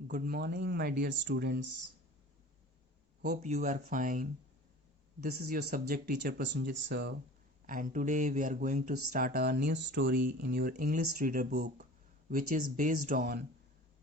Good morning, my dear students. Hope you are fine. This is your subject teacher Prasenjit sir, and today we are going to start a new story in your English reader book, which is based on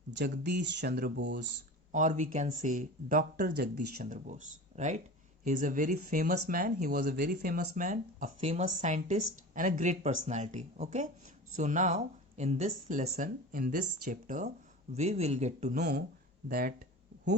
Jagdish Chandra Bose, or we can say Dr. Jagdish Chandra Bose, right? He is a very famous man. He was a very famous man, a famous scientist, and a great personality. Okay, so now in this lesson, in this chapter, we will get to know that who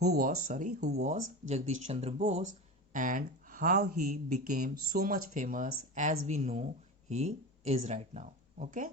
was Jagdish Chandra Bose and how he became so much famous as we know he is right now. Okay,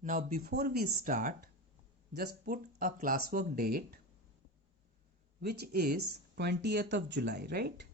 now before we start, just put a classwork date, which is 20th of July, right?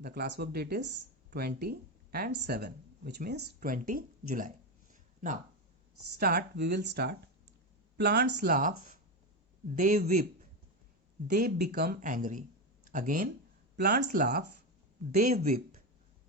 The classwork date is 20 and 7, which means 20 July. Now we will start. Plants laugh, they weep, they become angry. Again, plants laugh, they weep,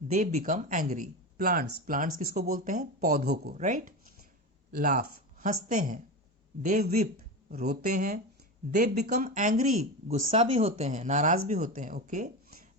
they become angry. Plants किसको बोलते हैं? पौधों को, right? Laugh, हंसते हैं. दे whip, रोते हैं. They become angry, गुस्सा भी होते हैं, नाराज भी होते हैं. ओके.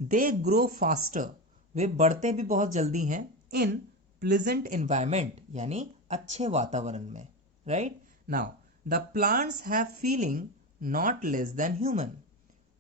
दे ग्रो फास्टर, वे बढ़ते भी बहुत जल्दी हैं. इन प्लीजेंट एनवायरमेंट, यानी अच्छे वातावरण में, right? Now the plants have feeling not less than human.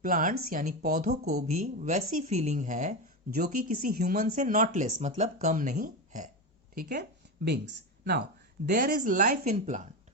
Plants यानी पौधों को भी वैसी फीलिंग है जो कि किसी ह्यूमन से नॉट लेस मतलब कम नहीं है. ठीक है? Beings. Now there is life in plant.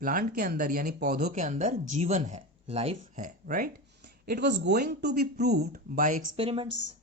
Plant के अंदर यानी पौधों के अंदर जीवन है, लाइफ है, right? It was going to be proved by experiments.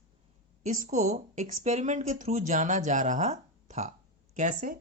इसको एक्सपेरिमेंट के थ्रू जाना जा रहा था. कैसे?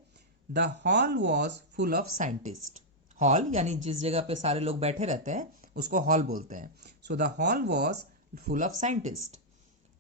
The hall was full of scientist. Hall यानी जिस जगह पे सारे लोग बैठे रहते हैं उसको हॉल बोलते हैं. So the hall was full of scientist.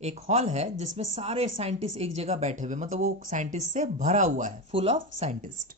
एक हॉल है जिसमें सारे साइंटिस्ट एक जगह बैठे हुए, मतलब वो साइंटिस्ट से भरा हुआ है, full of scientist.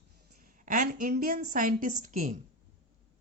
An Indian scientist came.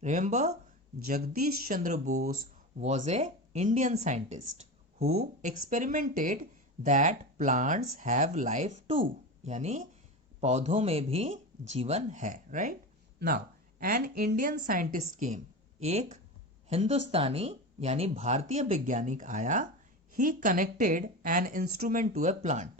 Remember, Jagdish Chandra Bose was a Indian scientist who experimented that plants have life too, यानी पौधों में भी जीवन है, right? Now an Indian scientist came. एक हिंदुस्तानी यानी भारतीय वैज्ञानिक आया. He connected an instrument to a plant.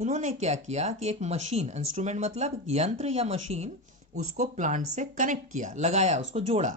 उन्होंने क्या किया कि एक मशीन, इंस्ट्रूमेंट मतलब यंत्र या मशीन, उसको प्लांट से कनेक्ट किया, लगाया, उसको जोड़ा.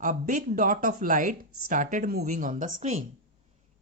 A big dot of light started moving on the screen.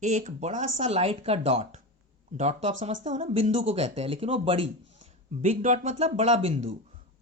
एक बड़ा सा लाइट का डॉट, डॉट तो आप समझते हो ना, बिंदु को कहते हैं, लेकिन वो बड़ी. बिग डॉट मतलब बड़ा बिंदु.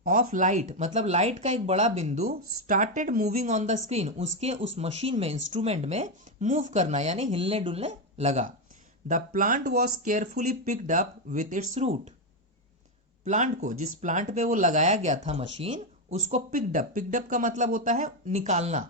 ऑफ लाइट मतलब लाइट का एक बड़ा बिंदु. Started moving on the screen, उसके उस मशीन में, इंस्ट्रूमेंट में मूव करना यानी हिलने डुलने लगा. The plant was carefully picked up with its root. Plant को, जिस प्लांट पे वो लगाया गया था मशीन, उसको पिकड अप का मतलब होता है निकालना.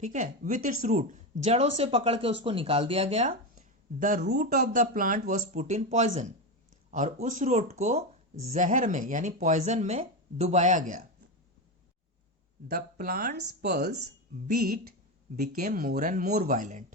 ठीक है? विथ इट्स रूट, जड़ों से पकड़ के उसको निकाल दिया गया. The root of the plant was put in poison. और उस रूट को जहर में यानी पॉइजन में डुबाया गया. The plant's pulse beat became more and more violent.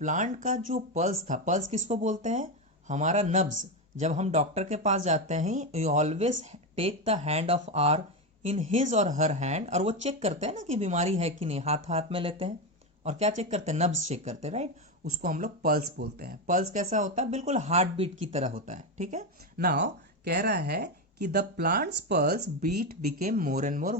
Plant का जो पल्स था, पल्स किसको बोलते हैं? हमारा नब्ज. जब हम डॉक्टर के पास जाते हैं, you always take the hand of our in his or her hand, और वो चेक करते हैं ना कि बीमारी है कि नहीं. हाथ हाथ में लेते हैं और क्या चेक करते हैं? नब्ज चेक करते हैं, राइट? उसको हम लोग पल्स बोलते हैं. पल्स कैसा होता है? बिल्कुल हार्ट बीट की तरह होता है. ठीक है? नाउ कह रहा है कि the plant's pulse beat became more and more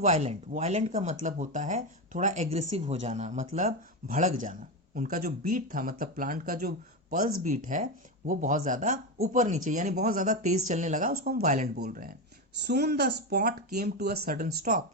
violent. Violent का मतलब होता है थोड़ा एग्रेसिव हो जाना, मतलब भड़क जाना. उनका जो बीट था, मतलब प्लांट का जो पल्स बीट है, वो बहुत ज्यादा ऊपर नीचे यानी बहुत ज्यादा तेज चलने लगा, उसको हम वायलेंट बोल रहे हैं. Soon the spot came to a sudden stop.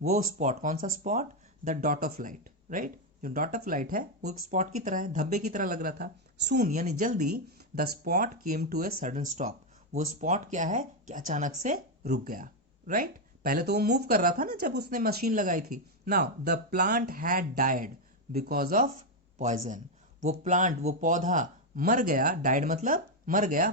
वो स्पॉट, कौन सा spot? The dot of light, right? जो डॉट ऑफ लाइट है वो एक स्पॉट की तरह है, धब्बे की तरह लग रहा था. सून यानी जल्दी. The spot came to a sudden stop. वो स्पॉट क्या है कि अचानक से रुक गया, राइट? पहले तो वो मूव कर रहा था ना जब उसने मशीन लगाई थी. Now the plant had died because of poison. वो प्लांट, वो पौधा मर गया. डाइड मतलब मर गया.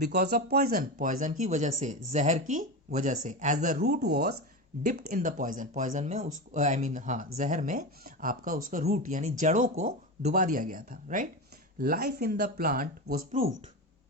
बिकॉज ऑफ पॉइजन, पॉइजन की वजह से, जहर की वजह से. As the root was dipped in the poison. Poison में उसको, आई मीन हाँ, जहर में आपका उसका रूट यानी जड़ों को डुबा दिया गया था, right? Life in the plant was proved.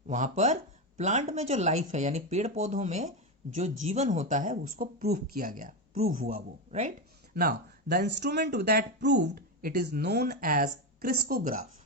वहां पर प्लांट में जो लाइफ है यानी पेड़ पौधों में जो जीवन होता है उसको प्रूव किया गया. प्रूव हुआ वो, right. Now the instrument that proved it is known as crescograph.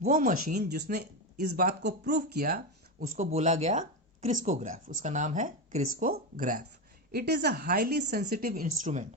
वो मशीन जिसने इस बात को प्रूव किया उसको बोला गया क्रिस्कोग्राफ. उसका नाम है crescograph. It is a highly sensitive instrument,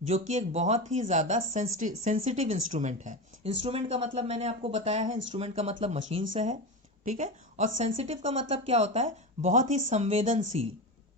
जो कि एक बहुत ही ज्यादा सेंसिटिव इंस्ट्रूमेंट है. इंस्ट्रूमेंट का मतलब मैंने आपको बताया है, इंस्ट्रूमेंट का मतलब मशीन से है, ठीक है. और सेंसिटिव का मतलब क्या होता है, बहुत ही संवेदनशील,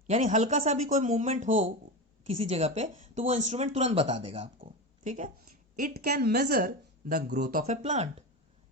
यानी हल्का सा भी कोई मूवमेंट हो किसी जगह पे तो वो इंस्ट्रूमेंट तुरंत बता देगा आपको, ठीक है. It can measure the growth of A plant.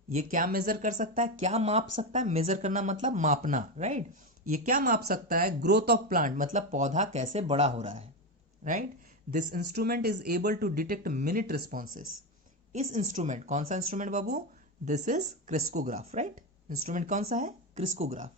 ये क्या मेजर कर सकता है, क्या माप सकता है. मेजर करना मतलब मापना, राइट. ये क्या माप सकता है, ग्रोथ ऑफ प्लांट मतलब पौधा कैसे बड़ा हो रहा है, right. This instrument is able to detect minute responses. इस इंस्ट्रूमेंट, कौन सा इंस्ट्रूमेंट बाबू, this is crescograph, right. Instrument कौन सा है, क्रिस्कोग्राफ.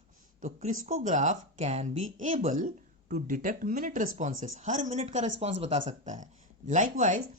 तो crescograph can be able to detect minute responses, हर मिनट का रिस्पॉन्स बता सकता है. लाइकवाइज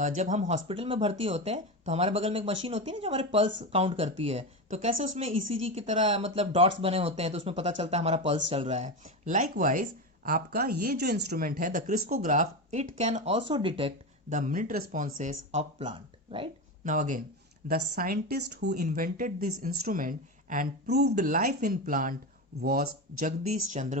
जब हम हॉस्पिटल में भर्ती होते हैं तो हमारे बगल में एक मशीन होती है ना जो हमारे पल्स काउंट करती है, तो कैसे उसमें ईसीजी की तरह मतलब डॉट्स बने होते हैं तो उसमें पता चलता है हमारा पल्स चल रहा है. लाइकवाइज आपका ये जो इंस्ट्रूमेंट है the crescograph, it can also detect the minute responses of plant, right. Now again the scientist who invented this instrument and proved life in plant was Jagdish Chandra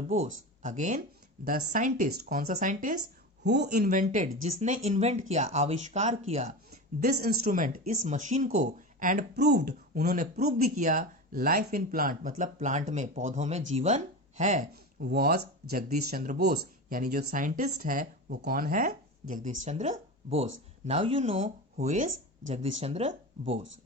Bose. Again the scientist, कौन सा scientist, who invented, जिसने invent किया, आविष्कार किया, this instrument, इस machine को, and proved, उन्होंने prove भी किया, लाइफ इन प्लांट मतलब प्लांट में, पौधों में जीवन है, वॉज जगदीश चंद्र बोस. यानी जो साइंटिस्ट है वो कौन है, Jagdish Chandra Bose. Now you know who is Jagdish Chandra Bose,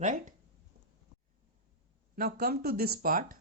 right. Now come to this part.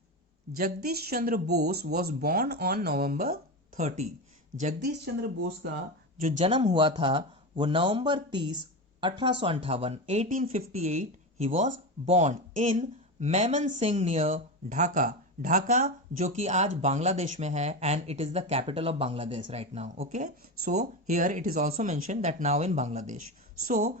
Jagdish Chandra Bose was born on November 30. Jagdish Chandra Bose का जो जन्म हुआ था वो नवंबर 30, 1858, 1858 he was born in Mymensingh near Dhaka. Dhaka जो कि आज बांग्लादेश में है, and it is the capital of Bangladesh right now. Okay, so here it is also mention that now in Bangladesh. So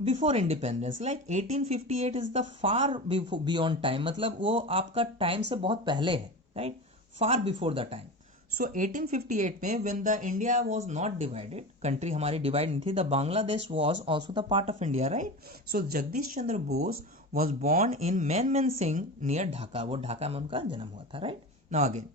before independence, like 1858 is the far beyond time, मतलब वो आपका time से बहुत पहले है, right, far before the time. So 1858 में when the India was not divided, country हमारी divide नहीं थी, the Bangladesh was also the part of India, right. So Jagdish Chandra Bose was born in Mymensingh near Dhaka. वो ढाका में उनका जन्म हुआ था, right. Now again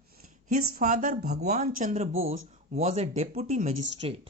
his father Bhagwan Chandra Bose was a deputy magistrate.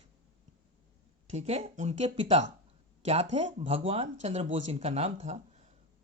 ठीक है, उनके पिता क्या थे, भगवान चंद्र बोस जिनका नाम था,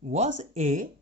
वॉज ए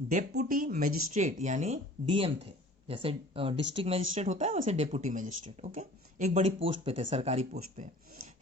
डेप्यूटी मजिस्ट्रेट यानी डीएम थे. जैसे डिस्ट्रिक्ट मजिस्ट्रेट होता है वैसे डेप्यूटी मजिस्ट्रेट. ओके, एक बड़ी पोस्ट पे थे, सरकारी पोस्ट पे.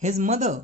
His mother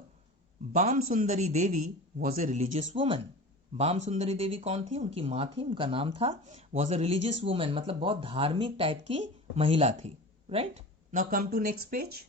Bama Sundari Devi was a religious woman. Bama Sundari Devi कौन थी, उनकी माँ थी, उनका नाम था, वॉज ए रिलीजियस वुमन मतलब बहुत धार्मिक टाइप की महिला थी, right. Now come to next page.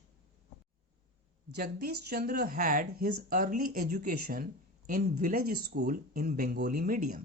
Jagdish Chandra had his early education in village school in Bengali medium.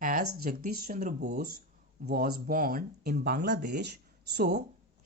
As Jagdish Chandra Bose was born in Bangladesh, so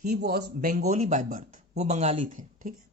he was Bengali by birth. वो बंगाली थे, ठीक है.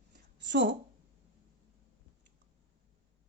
So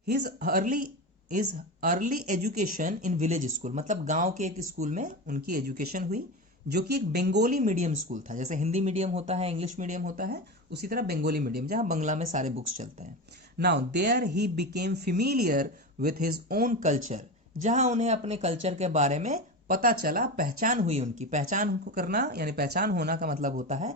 his early education in village school मतलब गांव के एक school में उनकी एजुकेशन हुई, जो कि एक बंगाली मीडियम स्कूल था. जैसे हिंदी मीडियम होता है, इंग्लिश मीडियम होता है, उसी तरह बंगाली मीडियम जहां बंगला में सारे बुक्स चलते हैं. Now there he became familiar with his own culture. जहां उन्हें अपने कल्चर के बारे में पता चला, पहचान हुई उनकी. पहचान करना यानी पहचान होना का मतलब होता है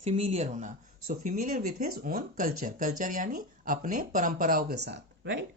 फेमिलियर होना. So familiar with his own culture, culture यानी अपने परंपराओं के साथ, right.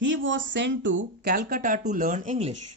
He was sent to Calcutta to learn English.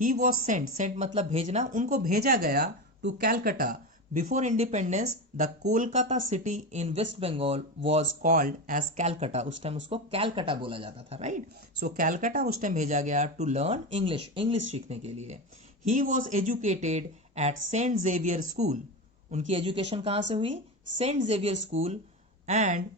He was sent मतलब भेजना, उनको भेजा गया to Calcutta. Before independence the Kolkata city in West Bengal was called as Calcutta. उस टाइम उसको कैलकाटा बोला जाता था, राइट. सो कैलकाटा उस टाइम भेजा गया टू लर्न इंग्लिश, इंग्लिश सीखने के लिए. He was educated at Saint Xavier school. उनकी एजुकेशन कहां से हुई, Saint Xavier school and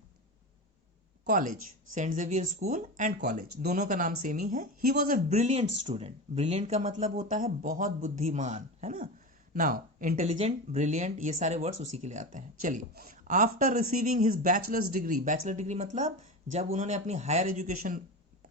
college. Saint Xavier school and college दोनों का नाम सेम ही है. He was a brilliant student. Brilliant का मतलब होता है बहुत बुद्धिमान, है ना. नाउ इंटेलिजेंट, ब्रिलियंट ये सारे वर्ड्स उसी के लिए आते हैं. चलिए, after receiving his bachelor's degree, bachelor degree मतलब जब उन्होंने अपनी हायर एजुकेशन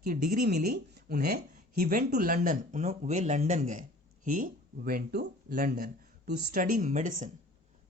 की डिग्री मिली उन्हें, ही वेंट टू लंडन, वे लंदन गए. He went to London to study medicine.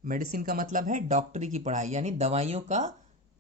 Medicine का मतलब है डॉक्टरी की पढ़ाई, यानी दवाइयों का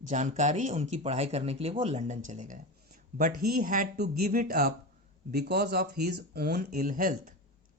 जानकारी उनकी पढ़ाई करने के लिए वो लंदन चले गए. But he had to give it up because of his own ill health.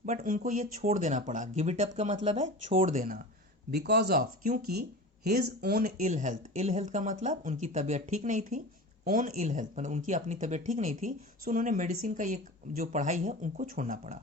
But उनको ये छोड़ देना पड़ा. गिव इट अप का मतलब है छोड़ देना. बिकॉज ऑफ, क्योंकि his own ill health. Ill health का मतलब उनकी तबीयत ठीक नहीं थी. ओन इल हेल्थ मतलब उनकी अपनी तबीयत ठीक नहीं थी. सो उन्होंने मेडिसिन का ये जो पढ़ाई है उनको छोड़ना पड़ा.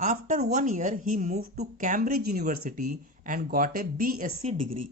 After 1 year he moved to Cambridge University and got a BSc degree.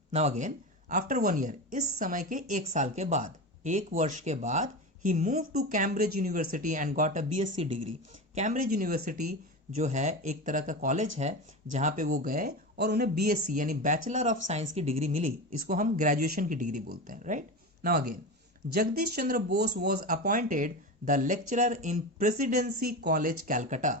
Now again, after 1 year, इस समय के 1 साल के बाद, 1 वर्ष के बाद, he moved to Cambridge University and got a BSc degree. Cambridge University जो है एक तरह का कॉलेज है जहां पे वो गए और उन्हें BSc यानी बैचलर ऑफ साइंस की डिग्री मिली. इसको हम ग्रेजुएशन की डिग्री बोलते हैं, right. Now again, Jagdish Chandra Bose was appointed the lecturer in presidency college Calcutta.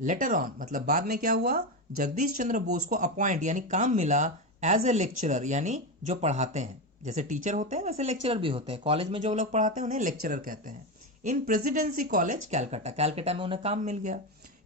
Later on मतलब बाद में क्या हुआ, जगदीश चंद्र बोस को अपॉइंट यानी काम मिला एज ए लेक्चरर, यानी जो पढ़ाते हैं. जैसे टीचर होते हैं वैसे लेक्चरर भी होते हैं. कॉलेज में जो लोग पढ़ाते हैं उन्हें लेक्चरर कहते हैं. इन प्रेसिडेंसी कॉलेज कैलकाटा, कैलकाटा में उन्हें काम मिल गया.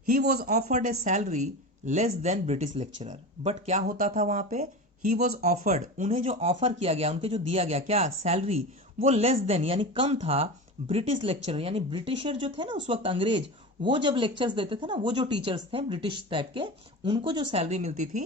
He was offered A salary less than British lecturer. But क्या होता था वहां पे, ही वॉज ऑफर्ड, उन्हें जो ऑफर किया गया, उनके जो दिया गया क्या सैलरी, वो लेस देन यानी कम था ब्रिटिश लेक्चरर. यानी ब्रिटिशर जो थे ना उस वक्त अंग्रेज, वो जब लेक्चर्स देते थे ना, वो जो टीचर्स थे ब्रिटिश टाइप के, उनको जो सैलरी मिलती थी,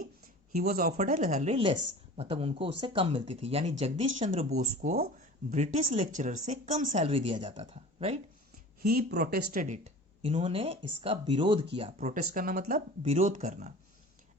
he was offered A salary less, मतलब उनको उससे कम मिलती थी. यानी जगदीश चंद्र बोस को ब्रिटिश लेक्चरर से कम सैलरी दिया जाता था, राइट. ही प्रोटेस्टेड इट, इन्होंने इसका विरोध किया. प्रोटेस्ट करना मतलब विरोध करना.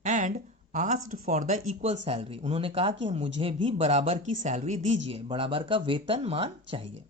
And asked for the equal salary, उन्होंने कहा कि मुझे भी बराबर की सैलरी दीजिए, बराबर का वेतन मान चाहिए.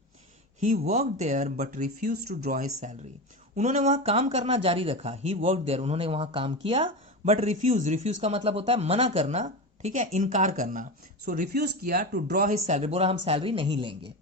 He work there but refuse to draw his salary, उन्होंने वहां काम करना जारी रखा. ही वर्क देयर, उन्होंने वहां काम किया. बट रिफ्यूज, रिफ्यूज का मतलब होता है मना करना, ठीक है, इनकार करना. सो रिफ्यूज किया टू ड्रॉ हिज सैलरी, बोला हम सैलरी नहीं लेंगे,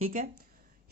ठीक है.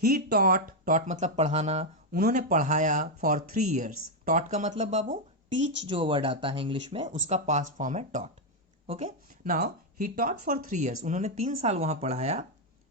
ही टॉट, टॉट मतलब पढ़ाना, उन्होंने पढ़ाया फॉर 3 years. टॉट का मतलब बाबू टीच जो वर्ड आता है इंग्लिश में उसका पास्ट फॉर्म है taught. Okay, now he taught for 3 years, उन्होंने 3 साल वहां पढ़ाया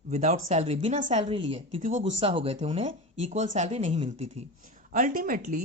विदाउट सैलरी, बिना सैलरी लिए, क्योंकि वो गुस्सा हो गए थे, उन्हें इक्वल सैलरी नहीं मिलती थी. अल्टीमेटली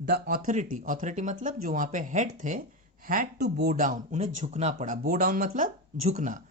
द ऑथोरिटी, ऑथोरिटी मतलब जो वहां पे हेड थे, हैड टू बो डाउन, उन्हें झुकना पड़ा. बो डाउन मतलब झुकना.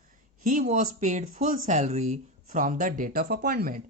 He was paid full salary from the date of appointment,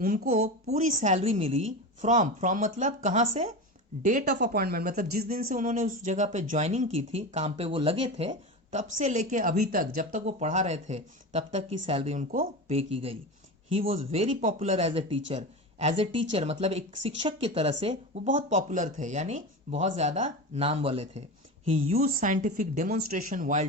उनको पूरी सैलरी मिली. फ्रॉम, फ्रॉम मतलब कहां से, डेट ऑफ अपॉइंटमेंट मतलब जिस दिन से उन्होंने उस जगह पे ज्वाइनिंग की थी, काम पे वो लगे थे, तब से लेके अभी तक, जब तक वो पढ़ा रहे थे तब तक की सैलरी उनको पे की गई. He was very popular as a teacher, as a teacher मतलब एक शिक्षक की तरह से वो बहुत पॉपुलर थे, यानी बहुत ज्यादा नाम वाले थे. He use scientific demonstration while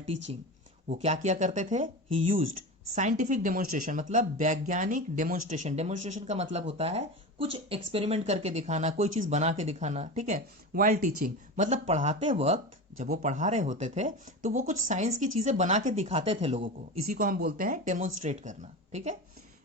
teaching, वो क्या किया करते थे, ही यूज्ड साइंटिफिक डेमोन्स्ट्रेशन मतलब वैज्ञानिक डेमोन्स्ट्रेशन. डेमोन्स्ट्रेशन का मतलब होता है कुछ एक्सपेरिमेंट करके दिखाना, कोई चीज बना के दिखाना, ठीक है. वाइल टीचिंग मतलब पढ़ाते वक्त, जब वो पढ़ा रहे होते थे तो वो कुछ साइंस की चीजें बना के दिखाते थे लोगों को, इसी को हम बोलते हैं डेमोन्स्ट्रेट करना, ठीक है.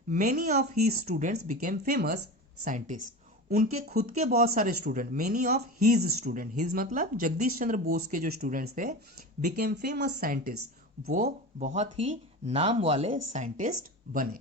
Many of he students became famous scientist, उनके खुद के बहुत सारे student, many of his student, his मतलब जगदीश चंद्र बोस के जो स्टूडेंट्स थे, बिकेम फेमस साइंटिस्ट, वो बहुत ही नाम वाले साइंटिस्ट बने.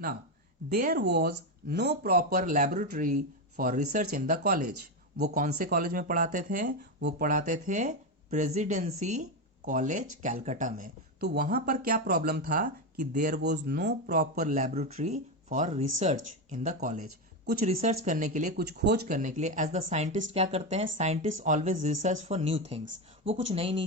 Now there was no proper laboratory for research in the college, वो कौन से कॉलेज में पढ़ाते थे, वो पढ़ाते थे प्रेसिडेंसी कॉलेज कैलकाटा में. तो वहां पर क्या प्रॉब्लम था कि there was no proper laboratory for research in the college, कुछ रिसर्च करने के लिए, कुछ खोज करने के लिए. एज द साइंटिस्ट क्या करते हैं, scientist always research for new things, वो कुछ नई नई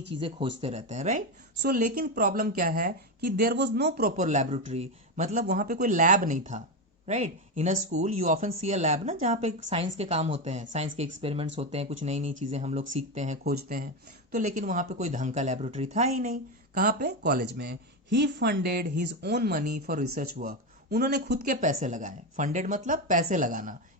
चीजें खोजते रहते हैं, राइट. सो लेकिन प्रॉब्लम क्या है कि there was no proper laboratory, मतलब वहां पे कोई लैब नहीं था, right. In a school you often see a lab ना, जहाँ पे साइंस के काम होते हैं, साइंस के एक्सपेरिमेंट्स होते हैं, कुछ नई नई चीजें हम लोग सीखते हैं, खोजते हैं. तो लेकिन वहां पे कोई ढंग का लैबोरेटरी था ही नहीं. कहाँ पे, कॉलेज में. He funded his own money for research work, उन्होंने खुद के पैसे लगाए. फंडेड मतलब पैसे लगाना.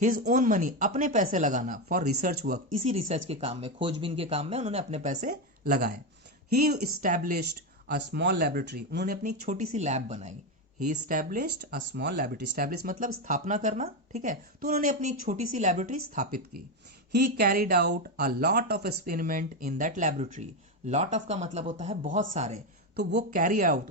हिज ओन मनी अपने पैसे लगाना, फॉर रिसर्च वर्क इसी रिसर्च के काम में, खोजबीन के काम में उन्होंने अपने पैसे लगाए. He established a small laboratory, उन्होंने अपनी एक छोटी सी लैब बनाई. He established a small laboratory, establish मतलब स्थापना करना, ठीक है. तो उन्होंने अपनी एक छोटी सी लैबोरेटरी स्थापित की. ही carried out a lot of experiment in that laboratory, lot of का मतलब होता है बहुत सारे, तो वो कैरी आउट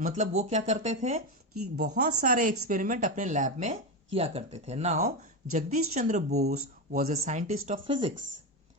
मतलब वो क्या करते थे कि बहुत सारे एक्सपेरिमेंट अपने लैब में किया करते थे. Now Jagdish Chandra Bose was a scientist of physics.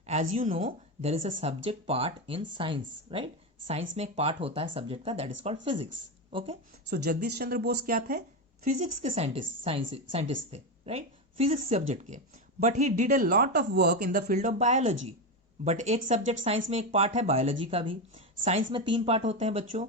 As you know, there is a subject part in science, right? Science में एक पार्ट होता है सब्जेक्ट का, that is called physics. Okay, so Jagdish Chandra Bose क्या थे? फिजिक्स के साइंटिस्ट थे, राइट, फिजिक्स सब्जेक्ट के. But he did a lot of work in the field of biology. But एक सब्जेक्ट साइंस में एक पार्ट है बायोलॉजी का भी. साइंस में 3 पार्ट होते हैं बच्चों.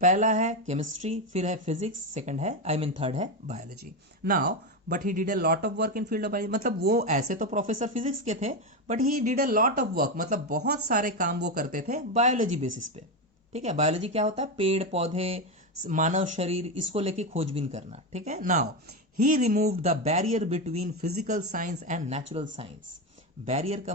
पहला है केमिस्ट्री, फिर है फिजिक्स, सेकंड है थर्ड है biology. Now but he did a lot of work in field of biology, मतलब वो ऐसे तो प्रोफेसर फिजिक्स के थे, but he did a lot of work, मतलब बहुत सारे काम वो करते थे बायोलॉजी बेसिस पे. ठीक है, बायोलॉजी क्या होता है? पेड़ पौधे, मानव शरीर, इसको लेके खोजबीन करना. ठीक है. Now he removed the barrier between physical science and natural science. Barrier का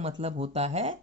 मतलब होता है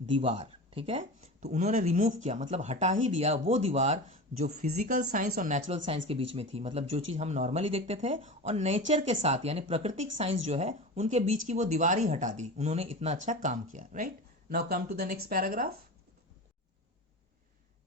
दीवार. ठीक है, तो उन्होंने रिमूव किया, मतलब हटा ही दिया वो दीवार जो फिजिकल साइंस और नेचुरल साइंस के बीच में थी. मतलब जो चीज हम नॉर्मली देखते थे और नेचर के साथ यानी प्राकृतिक साइंस जो है उनके बीच की वो दीवार ही हटा दी. उन्होंने इतना अच्छा काम किया. Right. Now come to the next paragraph.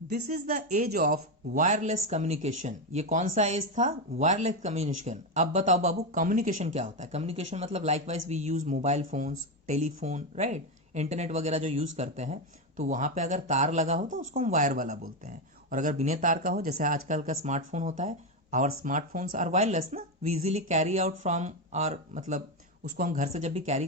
This is the age of wireless communication. ये कौन सा एज था? Wireless communication. अब बताओ बाबू, कम्युनिकेशन क्या होता है? कम्युनिकेशन मतलब likewise we use mobile phones, telephone, right, internet वगैरह जो यूज करते हैं, तो वहां पे अगर तार लगा हो तो उसको हम वायर वाला बोलते हैं. और अगर बिना तार का हो, जैसे आजकल का स्मार्टफोन होता है, आवर स्मार्टफोन्स आर वायरलेस ना, we easily carry out from our, मतलब उसको हम घर से जब भी कैरी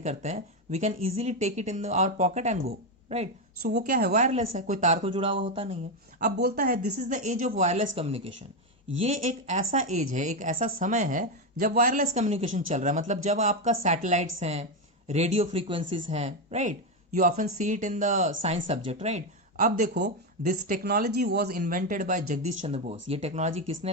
करते हैं, we can easily take it in our pocket and go. Right. So वो क्या है? वायरलेस है, कोई तार तो जुड़ा हुआ होता नहीं है. अब बोलता है this is the age of wireless communication. ये एक ऐसा एज है, एक ऐसा समय है जब वायरलेस कम्युनिकेशन चल रहा है. मतलब जब आपका सैटेलाइट्स हैं, रेडियो फ्रीक्वेंसीज हैं, right, you often see it in the science subject. Right. अब देखो, this technology was invented by Jagdish Chandra Bose. ये टेक्नोलॉजी किसने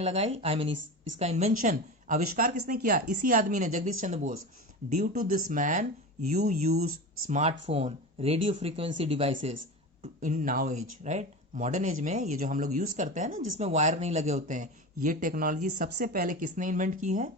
लगाई? आई मीन इसका इन्वेंशन, आविष्कार किसने किया? इसी आदमी ने, Jagdish Chandra Bose. Due to this man you use smartphone, radio frequency devices in now age. Right. Modern age में ये जो हम लोग यूज करते हैं ना, जिसमें वायर नहीं लगे होते हैं, ये टेक्नोलॉजी सबसे पहले किसने इन्वेंट की है?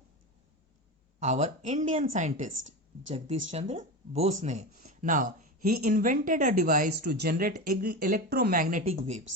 Our Indian scientist Jagdish Chandra Bose ने. Now he invented a device to generate electromagnetic waves.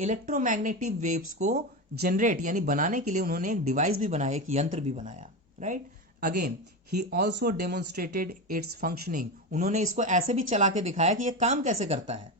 Electromagnetic waves को जनरेट यानी बनाने के लिए उन्होंने एक डिवाइस भी बनाया, एक यंत्र भी बनाया. Right. Again he also demonstrated it's functioning. उन्होंने इसको ऐसे भी चला के दिखाया कि ये काम कैसे करता है.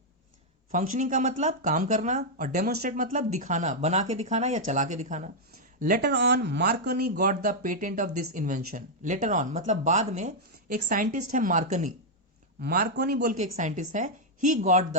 फंक्शनिंग का मतलब काम करना और डेमोन्स्ट्रेट मतलब दिखाना, बना के दिखाना या चला के दिखाना. Later on Markovnikov got the patent of this invention. Later on मतलब बाद में एक साइंटिस्ट है मार्कोनी. मार्कोनी बोल के एक साइंटिस्ट है. He got the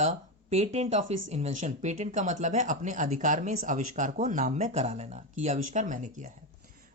patent of इस इन्वेंशन. पेटेंट का मतलब है अपने अधिकार में इस आविष्कार को नाम में करा लेना कि यह आविष्कार मैंने किया है.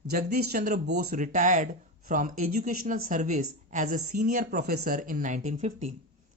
Jagdish Chandra Bose retired from educational service as a senior professor in 1915.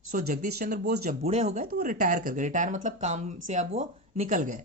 So Jagdish Chandra Bose जब बूढ़े हो गए तो वो रिटायर कर गए. रिटायर मतलब काम से अब वो निकल गए.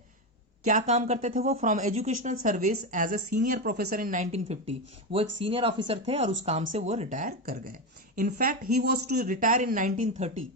क्या काम करते थे वो? From educational service as a senior professor in 1950. वो एक सीनियर ऑफिसर थे और उस काम से वो रिटायर कर गए. In fact he was to retire in 1930.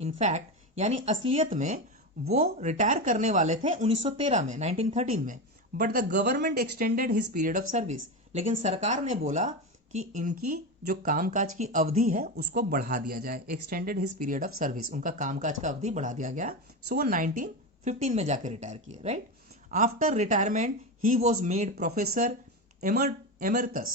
In fact यानी असलियत में वो रिटायर करने वाले थे 1913 में, 1913 में. But the government extended his period of service. लेकिन सरकार ने बोला कि इनकी जो कामकाज की अवधि है उसको बढ़ा दिया जाए. Extended his period of service, उनका कामकाज का अवधि बढ़ा दिया गया. सो वो 1915 में जाकर रिटायर किए. Right. After retirement he was made professor emeritus.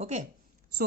Okay. So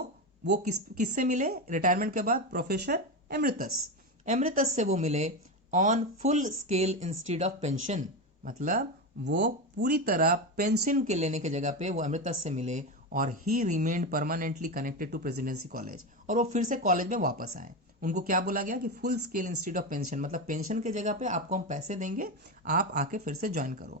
वो किससे मिले रिटायरमेंट के बाद? Professor emeritus. एमरिटस से वो मिले on full scale instead of pension. मतलब वो पूरी तरह पेंशन के लेने के जगह पे वो एमरिटस से मिले. और he remained permanently connected to Presidency College. और वो फिर से कॉलेज में वापस आए. उनको क्या बोला गया कि full scale instead of pension, मतलब पेंशन के जगह पे आपको हम पैसे देंगे, आप आके फिर से ज्वाइन करो.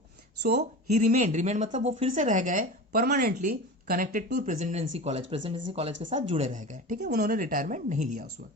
सो ही रिमेन्ड मतलब वो फिर से रह गए permanently connected to Presidency College. Presidency College के साथ जुड़े रह गए. ठीक है. उन्होंने रिटायरमेंट नहीं लिया उस वक्त.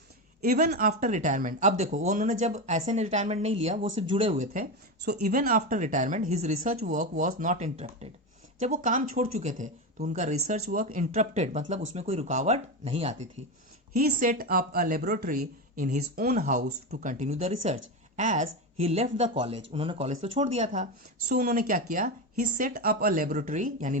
इवन आफ्टर रिटायरमेंट, अब देखो वो उन्होंने जब ऐसे रिटायरमेंट नहीं लिया, वो सिर्फ जुड़े हुए थे. So even after retirement his research work was not interrupted. जब वो काम छोड़ चुके थे तो उनका रिसर्च वर्क इंटरप्टेड मतलब उसमें कोई रुकावट नहीं आती थी. He set up a laboratory in his own house to continue the research as he left the college. उन्होंने कॉलेज तो छोड़ दिया था. सो उन्होंने क्या किया? He set up a laboratory यानी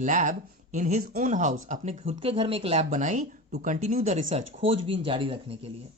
lab in his own house. अपने खुद के घर में एक लैब बनाई टू कंटिन्यू द रिसर्च, खोजबीन जारी रखने के लिए.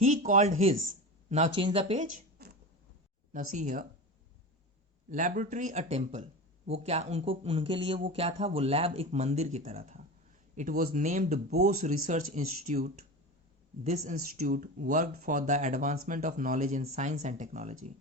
He called his, now change the page, now see here, laboratory a temple. वो क्या उनके लिए वो क्या था? वो लैब एक मंदिर की तरह था. It was named Bose Research Institute. This institute worked for the advancement of knowledge in science and technology.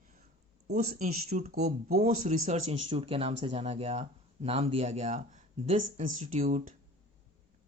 उस इंस्टीट्यूट को बोस रिसर्च इंस्टीट्यूट के नाम से जाना गया, नाम दिया गया। This institute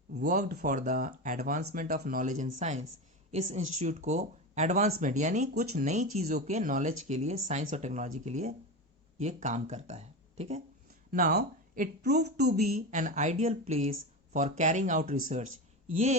worked for the advancement of knowledge in science. इस इंस्टीट्यूट को एडवांसमेंट यानी कुछ नई चीज़ों के नॉलेज के लिए, साइंस और टेक्नोलॉजी के लिए ये काम करता है, ठीक है। Now it prove to be an ideal place for carrying out research. ये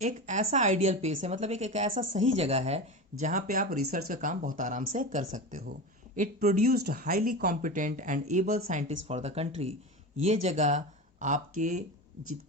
एक ऐसा आइडियल प्लेस है, मतलब एक ऐसा सही जगह है जहां पे आप रिसर्च का काम बहुत आराम से कर सकते हो। It produced highly competent and able scientist for the country. ये जगह आपके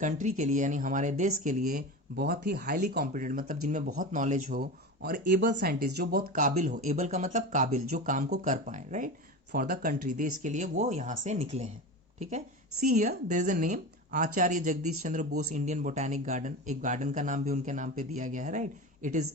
कंट्री के लिए यानी हमारे देश के लिए बहुत ही हाईली कॉम्पिटेंट, मतलब जिनमें बहुत नॉलेज हो, और एबल साइंटिस्ट जो बहुत काबिल हो। एबल का मतलब काबिल, जो काम को कर पाए, राइट, फॉर द कंट्री, देश के लिए वो यहाँ से निकले हैं, ठीक है। See here there is a name, Acharya Jagdish Chandra Bose Indian botanic Garden. एक गार्डन का नाम भी उनके नाम पे दिया गया है, right. It is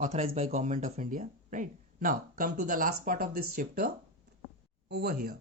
authorized by government of India, right? Now come to the last part of this chapter over here.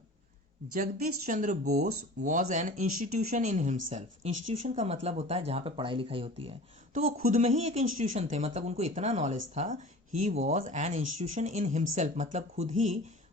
Jagdish Chandra Bose was an institution in himself. Institution का मतलब होता है जहां पे पढ़ाई लिखाई होती है, तो वो खुद में ही एक इंस्टीट्यूशन थे, मतलब उनको इतना नॉलेज था। He was an institution in himself, मतलब खुद ही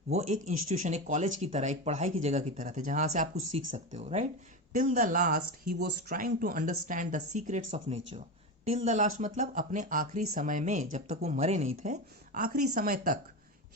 वो एक इंस्टीट्यूशन, एक कॉलेज की तरह, एक पढ़ाई की जगह की तरह थे जहां से आप कुछ सीख सकते हो, right. Till the last he was trying to understand the secrets of nature. Till the last मतलब अपने आखिरी समय में, जब तक वो मरे नहीं थे, आखिरी समय तक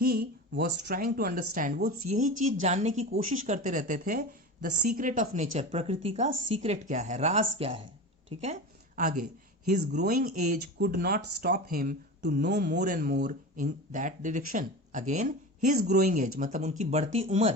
he was trying to understand, वो यही चीज जानने की कोशिश करते रहते थे। द सीक्रेट ऑफ नेचर, प्रकृति का सीक्रेट क्या है, राज क्या है, ठीक है। आगे, his growing age could not stop him to know more and more in that direction. Again, his growing age मतलब उनकी बढ़ती उम्र,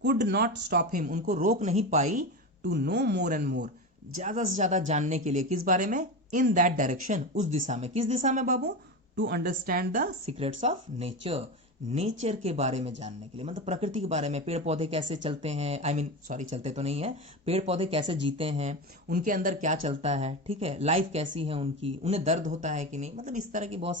कुड नॉट स्टॉप हिम उनको रोक नहीं पाई, to know more and more ज्यादा से ज्यादा जानने के लिए, किस बारे में, इन दैट डायरेक्शन उस दिशा में। किस दिशा में बाबू, to understand the secrets of nature, nature के बारे में जानने के लिए, मतलब प्रकृति के बारे में, पेड़ पौधे कैसे चलते हैं, आई मीन सॉरी चलते तो नहीं है, पेड़ पौधे कैसे जीते हैं, उनके अंदर क्या चलता है, ठीक है, लाइफ कैसी है उनकी, उन्हें दर्द होता है कि नहीं, मतलब इस तरह की बहुत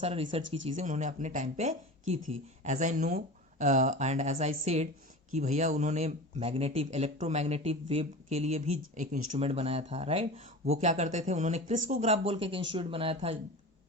सारे रिसर्च की चीजें उन्होंने अपने टाइम पे की थी। As I know and as I said कि भैया उन्होंने मैग्नेटिक, इलेक्ट्रोमैग्नेटिक वेव के लिए भी एक इंस्ट्रूमेंट बनाया था, राइट। वो क्या करते थे, उन्होंने क्रिस्कोग्राफ बोल के एक इंस्ट्रूमेंट बनाया था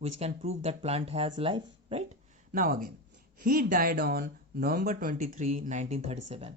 which can prove that plant has life, right. Now again, he died on November 23, 1937।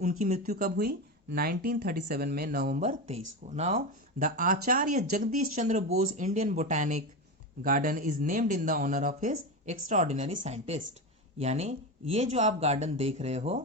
उनकी मृत्यु कब हुई, 1937 में नवंबर 23 को। Now the Acharya Jagdish Chandra Bose Indian botanic garden is named in the honour of his extraordinary scientist. यानी ये जो आप गार्डन देख रहे हो,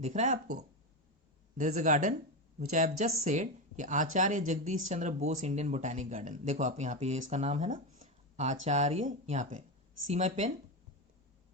दिख रहा है आपको, there is a garden which I have just said कि Acharya Jagdish Chandra Bose Indian botanic Garden. देखो आप यहाँ पे, ये इसका नाम है ना, आचार्य, यहाँ पे see my pen,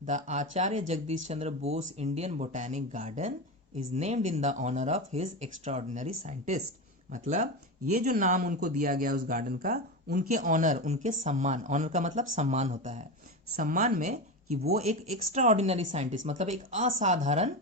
the Acharya Jagdish Chandra Bose Indian botanic garden is named in the honour of his extraordinary scientist. मतलब ये जो नाम उनको दिया गया उस गार्डन का, उनके ऑनर, उनके सम्मान, ऑनर का मतलब सम्मान होता है, सम्मान में कि वो एक एक्स्ट्राऑर्डिनरी साइंटिस्ट, मतलब एक असाधारण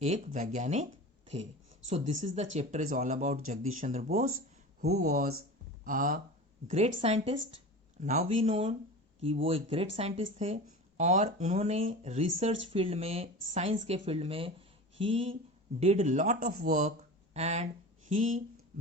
एक वैज्ञानिक थे। So this is the chapter is all about Jagdish Chandra Bose who was a great scientist. Now we know कि वो एक ग्रेट साइंटिस्ट थे और उन्होंने रिसर्च फील्ड में, साइंस के फील्ड में he did lot of work and he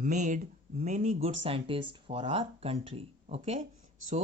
made many good scientists for our country. Okay, so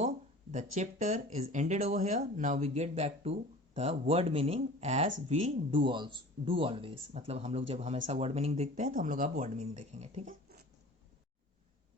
the chapter is ended over here. Now we get back to the word meaning as we do always. मतलब हम लोग जब हमेशा word meaning देखते हैं तो हम लोग अब word meaning देखेंगे, ठीक है।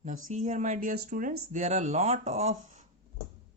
Now see here my dear students, there are a lot of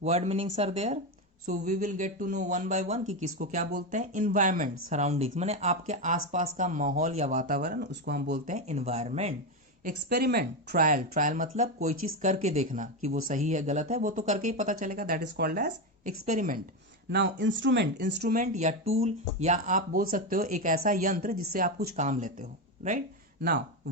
word meanings are there. So we will get to know one by one कि किसको क्या बोलते हैं। Environment, surroundings, माने आपके आसपास का माहौल या वातावरण, उसको हम बोलते हैं environment. एक्सपेरिमेंट, ट्रायल, ट्रायल मतलब कोई चीज करके देखना कि वो सही है गलत है, वो तो करके ही पता चलेगा, that is called as experiment. Now instrument, instrument या टूल या आप बोल सकते हो एक ऐसा यंत्र जिससे आप कुछ काम लेते हो, राइट। नाउ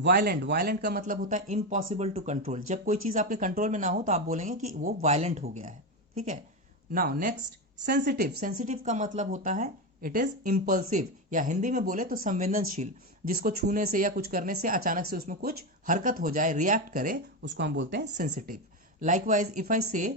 वायलेंट, वायलेंट का मतलब होता है इम्पॉसिबल टू कंट्रोल, जब कोई चीज आपके कंट्रोल में ना हो तो आप बोलेंगे कि वो वायलेंट हो गया है, ठीक है। नाउ नेक्स्ट, सेंसिटिव, सेंसिटिव का मतलब होता है इट इज इम्पल्सिव, या हिंदी में बोले तो संवेदनशील, जिसको छूने से या कुछ करने से अचानक से उसमें कुछ हरकत हो जाए, रिएक्ट करे, उसको हम बोलते हैं सेंसिटिव। लाइकवाइज इफ आई से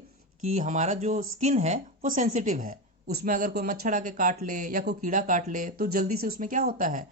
कि हमारा जो स्किन है वो सेंसिटिव है, उसमें अगर कोई मच्छर आके काट ले या कोई कीड़ा काट ले तो जल्दी से उसमें क्या होता है,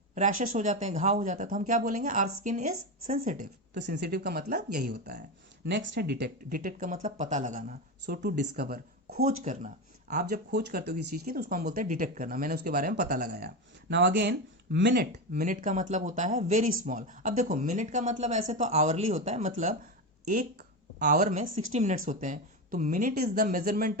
रैशेस हो जाते हैं, घाव हो जाता है, तो हम क्या बोलेंगे, आवर स्किन इज सेंसिटिव। तो सेंसिटिव का मतलब यही होता है। नेक्स्ट है डिटेक्ट, डिटेक्ट का मतलब पता लगाना, सो टू डिस्कवर, खोज करना। आप जब खोज करते हो किसी चीज की तो उसको हम बोलते हैं डिटेक्ट करना, मैंने उसके बारे में पता लगाया। नाउ अगेन मिनट, मिनट का मतलब होता है वेरी स्मॉल। अब देखो मिनट का मतलब ऐसे तो आवरली होता है, मतलब एक आवर में 60 मिनट्स होते हैं, तो minute is the measurement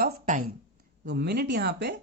of time. तो मिनट यहाँ पे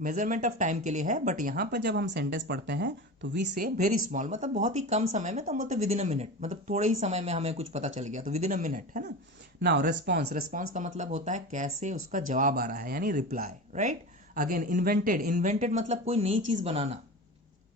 मेजरमेंट ऑफ टाइम के लिए है, बट यहाँ पर जब हम सेंटेंस पढ़ते हैं तो वी से वेरी स्मॉल, मतलब बहुत ही कम समय में, तो हम बोलते हैं विद इन अ मिनट, मतलब थोड़े ही समय में हमें कुछ पता चल गया, तो विद इन अ मिनट, है ना। नाउ रेस्पॉन्स, रेस्पॉन्स का मतलब होता है कैसे उसका जवाब आ रहा है, यानी reply, right. Again invented, invented मतलब कोई नई चीज बनाना,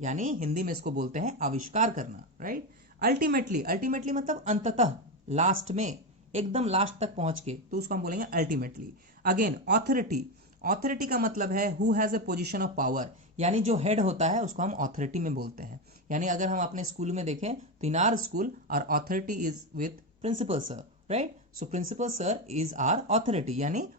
यानी हिंदी में इसको बोलते हैं आविष्कार करना, राइट। अल्टीमेटली, अल्टीमेटली मतलब अंततः, लास्ट में, एकदम लास्ट तक पहुंच के, तो उसको हम बोलेंगे अल्टीमेटली। अगेन ऑथोरिटी, ऑथोरिटी का मतलब है who has a position of power, यानी जो हेड होता है उसको हम ऑथोरिटी में बोलते हैं। यानी अगर हम अपने स्कूल में देखें तो in our school our authority is with principal sir, right. So principal sir is our authority, यानी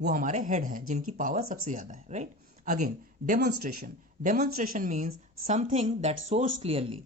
वो हमारे हेड हैं जिनकी पावर सबसे ज्यादा है, right. Again demonstration, demonstration means something that shows clearly.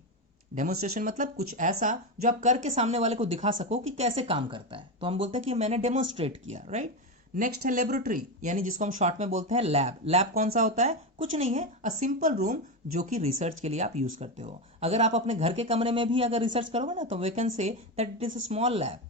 Demonstration मतलब कुछ ऐसा जो आप करके सामने वाले को दिखा सको कि कैसे काम करता है, तो हम बोलते हैं कि मैंने डेमोन्स्ट्रेट किया, राइट। नेक्स्ट है लेबोरेटरी, यानी जिसको हम शॉर्ट में बोलते हैं लैब। लैब कौन सा होता है, कुछ नहीं है, अ सिंपल रूम जो कि रिसर्च के लिए आप यूज करते हो। अगर आप अपने घर के कमरे में भी अगर रिसर्च करोगे ना तो we can say that it is a small lab,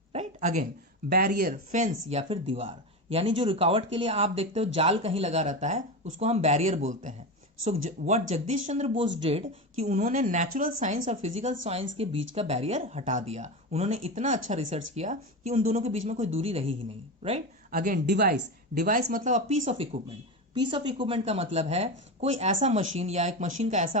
right. Again barrier, fence या फिर दीवार, यानी जो रुकावट के लिए आप देखते हो जाल कहीं लगा रहता है उसको हम बैरियर बोलते हैं। So what Jagdish Chandra Bose did कि उन्होंने नेचुरल साइंस और फिजिकल साइंस के बीच का बैरियर हटा दिया। उन्होंने इतना अच्छा रिसर्च किया कि उन दोनों के बीच में कोई दूरी रही ही नहीं, राइट। अगेन डिवाइस, डिवाइस मतलब a piece of equipment. Piece of equipment का मतलब है कोई ऐसा मशीन या एक मशीन का ऐसा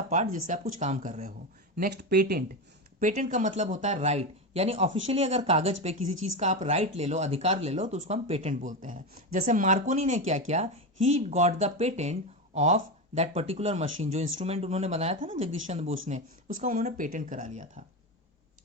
पार्ट जिससे आप कुछ काम कर रहे हो। नेक्स्ट पेटेंट, पेटेंट का मतलब होता है राइट, यानी ऑफिशियली अगर कागज पे किसी चीज का आप राइट ले लो, अधिकार ले लो, तो उसको हम पेटेंट बोलते हैं। जैसे मार्कोनी ने क्या किया, he got the patent of that particular machine, जो इंस्ट्रूमेंट उन्होंने बनाया था ना जगदीश चंद्र बोस ने, उसका उन्होंने पेटेंट करा लिया था,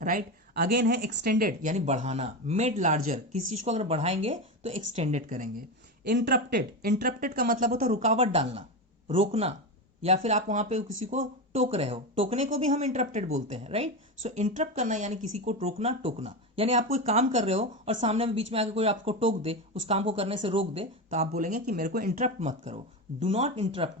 राइट। अगेन है एक्सटेंडेड, यानी बढ़ाना, मेड लार्जर, किसी चीज को अगर बढ़ाएंगे तो एक्सटेंडेड करेंगे। इंटरप्टेड, इंटरप्टेड का मतलब होता है रुकावट डालना, रोकना, या फिर आप वहां पे किसी को टोक रहे हो, टोकने को भी हम इंटरप्टेड बोलते हैं, राइट। सो इंटरप्ट करना यानी किसी को टोकना, टोकना, यानी आप कोई काम कर रहे हो और सामने में बीच में आके कोई आपको टोक दे, उस काम को करने से रोक दे, तो आप बोलेंगे कि मेरे को इंटरप्ट मत करो, do not interrupt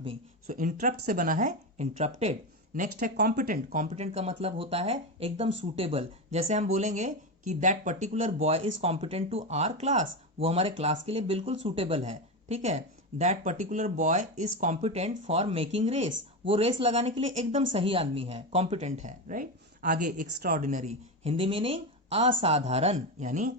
me. So interrupt से बना है इंटरप्टेड। नेक्स्ट है कॉम्पिटेंट, कॉम्पिटेंट का मतलब होता है एकदम सूटेबल। जैसे हम बोलेंगे कि that particular boy is competent to our class, वो हमारे क्लास के लिए बिल्कुल सूटेबल है, ठीक है। That particular boy is competent for making race, वो रेस लगाने के लिए एकदम सही आदमी है, कॉम्पिटेंट है, राइट। आगे एक्स्ट्राऑर्डिनरी, हिंदी मीनिंग असाधारण यानी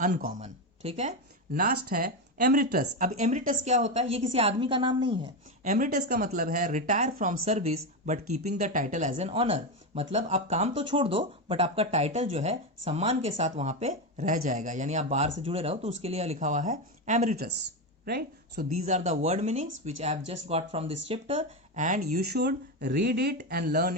अनकॉमन, ठीक है। लास्ट है एमरिटस। अब एमरिटस क्या होता है, ये किसी आदमी का नाम नहीं है। एमरिटस का मतलब है retire from service but keeping the title as an honour, मतलब आप काम तो छोड़ दो बट आपका टाइटल जो है सम्मान के साथ वहां पे रह जाएगा, यानी आप बाहर से जुड़े रहो तो उसके लिए लिखा हुआ है emeritus, right? So these are the word meanings which I have just got from this chapter, and you should read it and learn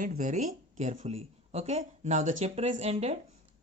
it very carefully. Okay, now the chapter is ended,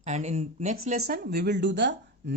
and in next lesson we will do the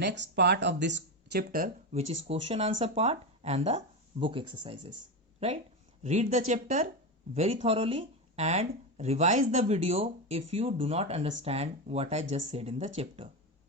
next part of this chapter, which is question answer part and the book exercises, right? Read the chapter very thoroughly and revise the video if you do not understand what I just said in the chapter.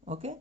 Okay.